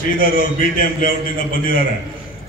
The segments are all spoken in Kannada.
ಶ್ರೀಧರ್ ಅವರು BTM ಲೇಔಟ್ ಇಂದ ಬಂದಿದ್ದಾರೆ,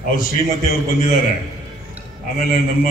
ಅವ್ರ ಶ್ರೀಮತಿ ಅವರು ಬಂದಿದ್ದಾರೆ. ಆಮೇಲೆ ನಮ್ಮ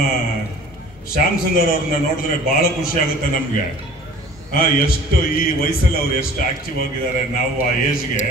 ಶ್ಯಾಮ್ ಸುಂದರ್ ಅವ್ರನ್ನ ನೋಡಿದ್ರೆ ಬಹಳ ಖುಷಿ ಆಗುತ್ತೆ ನಮ್ಗೆ. ಎಷ್ಟು ಈ ವಯಸ್ಸಲ್ಲಿ ಅವ್ರು ಎಷ್ಟು ಆಕ್ಟಿವ್ ಆಗಿದ್ದಾರೆ. ನಾವು ಆ ಏಜ್ಗೆ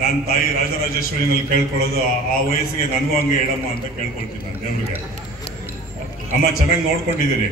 ನಾನು ತಾಯಿ ರಾಜರಾಜೇಶ್ವರಿನಲ್ಲಿ ಕೇಳ್ಕೊಳ್ಳೋದು, ಆ ವಯಸ್ಸಿಗೆ ನನಗೂ ಹಂಗೆ ಹೇಳಮ್ಮ ಅಂತ ಕೇಳ್ಕೊಳ್ತೀನಿ ನಾನು ದೇವ್ರಿಗೆ. ಅಮ್ಮ ಚೆನ್ನಾಗಿ ನೋಡ್ಕೊಂಡಿದ್ದೀರಿ,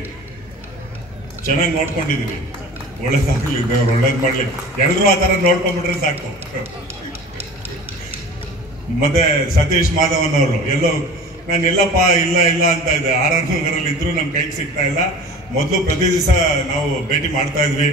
ಚೆನ್ನಾಗಿ ನೋಡ್ಕೊಂಡಿದ್ದೀರಿ, ಒಳ್ಳೇದಾಗ್ಲಿ, ದೇವ್ರು ಒಳ್ಳೇದು ಮಾಡ್ಲಿ. ಎಲ್ಲರೂ ಆ ಥರ ನೋಡ್ಕೊಂಡ್ಬಿಟ್ರೆ ಸಾಕು. ಮತ್ತೆ ಸತೀಶ್ ಮಾಧವನ್ ಅವರು ಎಲ್ಲೋ ನಾನು ಎಲ್ಲಪ್ಪ ಇಲ್ಲ ಇಲ್ಲ ಅಂತ ಇದ್ದೆ, RR ನಗರಲ್ಲಿ ಇದ್ರು ನಮ್ಮ ಕೈಗೆ ಸಿಗ್ತಾ ಇಲ್ಲ. ಮೊದಲು ಪ್ರತಿ ದಿವಸ ನಾವು ಭೇಟಿ ಮಾಡ್ತಾ ಇದ್ವಿ.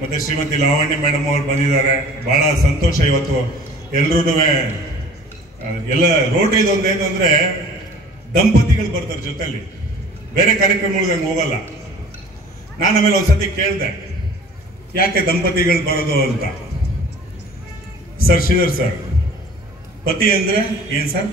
ಮತ್ತೆ ಶ್ರೀಮತಿ ಲಾವಣ್ಯ ಮೇಡಮ್ ಅವ್ರು ಬಂದಿದ್ದಾರೆ, ಬಹಳ ಸಂತೋಷ. ಇವತ್ತು ಎಲ್ರೂ ಎಲ್ಲ ರೋಟರಿದು ಒಂದೇನು ಅಂದರೆ ದಂಪತಿಗಳು ಬರ್ತಾರೆ ಜೊತೆಲಿ, ಬೇರೆ ಕಾರ್ಯಕ್ರಮಗಳಿಗೆ ಹಂಗೆ ಹೋಗಲ್ಲ. ನಾನು ಆಮೇಲೆ ಒಂದ್ಸತಿ ಕೇಳಿದೆ ಯಾಕೆ ದಂಪತಿಗಳು ಬರೋದು ಅಂತ. ಸರ್ ಶ್ರೀಧರ್ ಸರ್, ಪತಿ ಅಂದ್ರೆ ಏನ್ ಸರ್?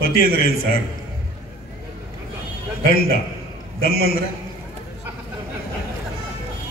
ಪತಿ ಅಂದ್ರೆ ಏನ್ ಸರ್? ಗಂಡ. ದಮ್ ಅಂದ್ರೆ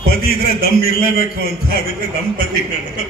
ಪತಿ ಇದ್ರೆ ದಮ್ ಇರ್ಲೇಬೇಕು ಅಂತ, ಅದಕ್ಕೆ ದಂಪತಿಗಳು.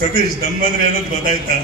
ಸತೀಶ್, ದಮ್ ಅಂದ್ರೆ ಏನಂತ ಗೊತ್ತಾಯ್ತಾ?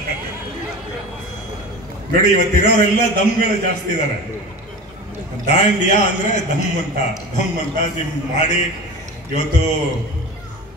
ನೋಡಿ, ಇವತ್ತಿರೋರೆಲ್ಲ ದಮ್ಗಳು ಜಾಸ್ತಿ ಇದ್ದಾರೆ. ದಾಂಡಿಯಾ ಅಂದ್ರೆ ದಮ್ ಅಂತ ನಿಮ್ ಮಾಡಿ ಇವತ್ತು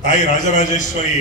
ತಾಯಿ ರಾಜರಾಜೇಶ್ವರಿ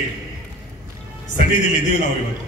ಸನ್ನಿಧಿಲಿ ಇದೀವಿ ನಾವು. ಇವತ್ತು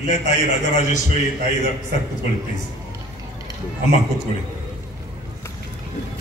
ಇಲ್ಲೇ ತಾಯಿ ರಾಜರಾಜೇಶ್ವರಿ ತಾಯಿ ಸರ್ ಕೂತ್ಕೊಳ್ಳಿ ಪ್ಲೀಸ್. ಅಮ್ಮ ಕೂತ್ಕೊಳ್ಳಿ.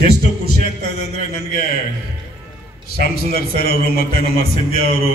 ಎಷ್ಟು ಖುಷಿ ಆಗ್ತಾ ಇದೆ ಅಂದ್ರೆ ನನಗೆ ಶ್ಯಾಮ್ ಸುಂದರ್ ಸರ್ ಅವರು ಮತ್ತೆ ನಮ್ಮ ಸಿಂಧ್ಯಾ ಅವರು,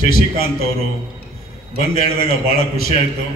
ಶಶಿಕಾಂತ್ ಅವರು ಬಂದು ಹೇಳಿದಾಗ ಬಹಳ ಖುಷಿ ಆಯ್ತು.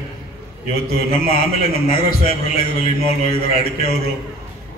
ಇವತ್ತು ನಮ್ಮ ಆಮೇಲೆ ನಮ್ಮ ನಾಗರಾಜ್ ಸಾಹೇಬ್ರೆಲ್ಲ ಇದರಲ್ಲಿ ಇನ್ವಾಲ್ವ್ ಆಗಿದ್ದಾರೆ, ಅಡಿಕೆ ಅವರು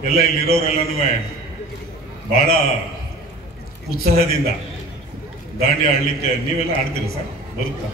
ಎಲ್ಲ ಇಲ್ಲಿರೋರೆಲ್ಲನೂ ಬಹಳ ಉತ್ಸಾಹದಿಂದ ದಾಂಡಿಯಾ ಆಡಲಿಕ್ಕೆ. ನೀವೆಲ್ಲ ಆಡ್ತೀರ ಸರ್? ಬರುತ್ತಾ?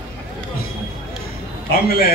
ಆಮೇಲೆ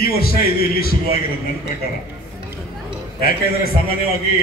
ಈ ವರ್ಷ ಇದು ಇಲ್ಲಿ ಶುರುವಾಗಿರೋದು ನನ್ನ ಪ್ರಕಾರ. ಯಾಕೆಂದ್ರೆ ಸಾಮಾನ್ಯವಾಗಿ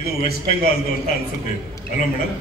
ಇದು ವೆಸ್ಟ್ ಬೆಂಗಾಲ್ದು ಅಂತ ಅನ್ಸುತ್ತೆ ಅಲ್ವಾ ಮೇಡಮ್?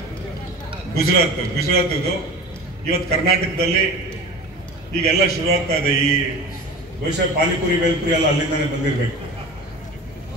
ಗುಜರಾತ್ದು ಇವತ್ತು ಕರ್ನಾಟಕದಲ್ಲಿ ಈಗೆಲ್ಲ ಶುರುವಾಗ್ತಾ ಇದೆ. ಈ ಬಹುಶಃ ಪಾನಿಪುರಿ ಬೇಲ್ಪುರಿ ಎಲ್ಲ ಅಲ್ಲಿಂದಾನೆ ಬಂದಿರಬೇಕು.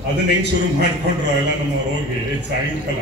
ಅದನ್ನ ಹೆಂಗ್ ಶುರು ಮಾಡ್ಕೊಂಡ್ರು ಎಲ್ಲ ನಮ್ಮವ್ರು ಹೋಗಿ ಸಾಯಂಕಾಲ.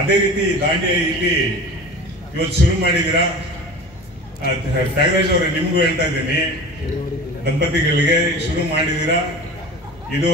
ಅದೇ ರೀತಿ ದಾಂಡಿಯಾ ಇಲ್ಲಿ ಇವತ್ತು ಶುರು ಮಾಡಿದ್ದೀರಾ. ತ್ಯಾಗರಾಜ್ ಅವರೇ, ನಿಮ್ಗೂ ಹೇಳ್ತಾ ಇದ್ದೀನಿ, ದಂಪತಿಗಳಿಗೆ ಶುರು ಮಾಡಿದ್ದೀರಾ. ಇದು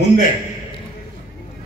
ಮುಂದೆ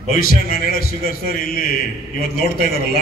ಭವಿಷ್ಯ ನಾನು ಹೇಳೋ ಶ್ರೀಧರ್ ಸರ್ ಇಲ್ಲಿ ಇವತ್ತು ನೋಡ್ತಾ ಇದ್ದಾರಲ್ಲ,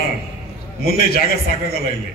ಮುಂದೆ ಜಾಗ ಸಾಕಾಗಲ್ಲ ಇಲ್ಲಿ.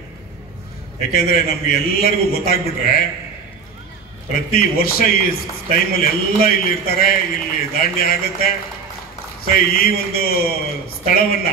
ಯಾಕೆಂದ್ರೆ ನಮ್ಗೆ ಎಲ್ಲರಿಗೂ ಗೊತ್ತಾಗ್ಬಿಟ್ರೆ ಪ್ರತಿ ವರ್ಷ ಈ ಟೈಮಲ್ಲಿ ಎಲ್ಲ ಇಲ್ಲಿ ಇರ್ತಾರೆ, ಇಲ್ಲಿ ದಾಂಡಿಯಾ ಆಗುತ್ತೆ. ಸೊ ಈ ಒಂದು ಸ್ಥಳವನ್ನ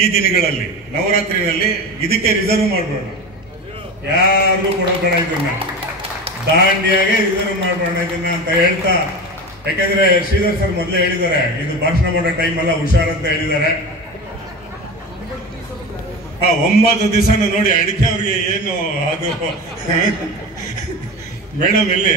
ಈ ದಿನಗಳಲ್ಲಿ ನವರಾತ್ರಿನಲ್ಲಿ ಇದಕ್ಕೆ ರಿಸರ್ವ್ ಮಾಡ್ಬೇಡ, ಯಾರು ಕೊಡಬೇಡ, ಇದನ್ನ ದಾಂಡಿಯಾಗೆ ರಿಸರ್ವ್ ಮಾಡ್ಬೇಡ ಇದನ್ನ ಅಂತ ಹೇಳ್ತಾ. ಯಾಕೆಂದ್ರೆ ಶ್ರೀಧರ್ ಸರ್ ಮೊದಲೇ ಹೇಳಿದ್ದಾರೆ, ಇದು ಭಾಷಣ ಮಾಡೋ ಟೈಮ್ ಅಲ್ಲ, ಹುಷಾರಂತ ಹೇಳಿದ್ದಾರೆ. 9 ದಿವಸ ನೋಡಿ ಅಡಿಕೆ ಅವ್ರಿಗೆ ಏನು ಅದು. ಮೇಡಮ್ ಎಲ್ಲಿ?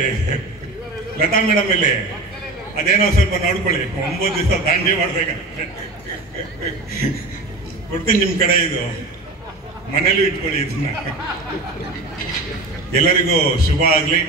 ಲತಾ ಮೇಡಮ್ ಎಲ್ಲಿ? ಅದೇನೋ ಸ್ವಲ್ಪ ನೋಡ್ಕೊಳ್ಳಿ. 9 ದಿವಸ ದಾಂಡಿ ಮಾಡ್ಬೇಕಂತೆ. ಕೊಡ್ತೀನಿ ನಿಮ್ ಕಡೆ, ಇದು ಮನೇಲೂ ಇಟ್ಕೊಳ್ಳಿ ಇದನ್ನ. ಎಲ್ಲರಿಗೂ ಶುಭ ಆಗ್ಲಿ,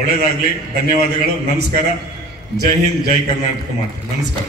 ಒಳ್ಳೇದಾಗ್ಲಿ. ಧನ್ಯವಾದಗಳು. ನಮಸ್ಕಾರ. ಜೈ ಹಿಂದ್, ಜೈ ಕರ್ನಾಟಕ ಮಾತೆ. ನಮಸ್ಕಾರ.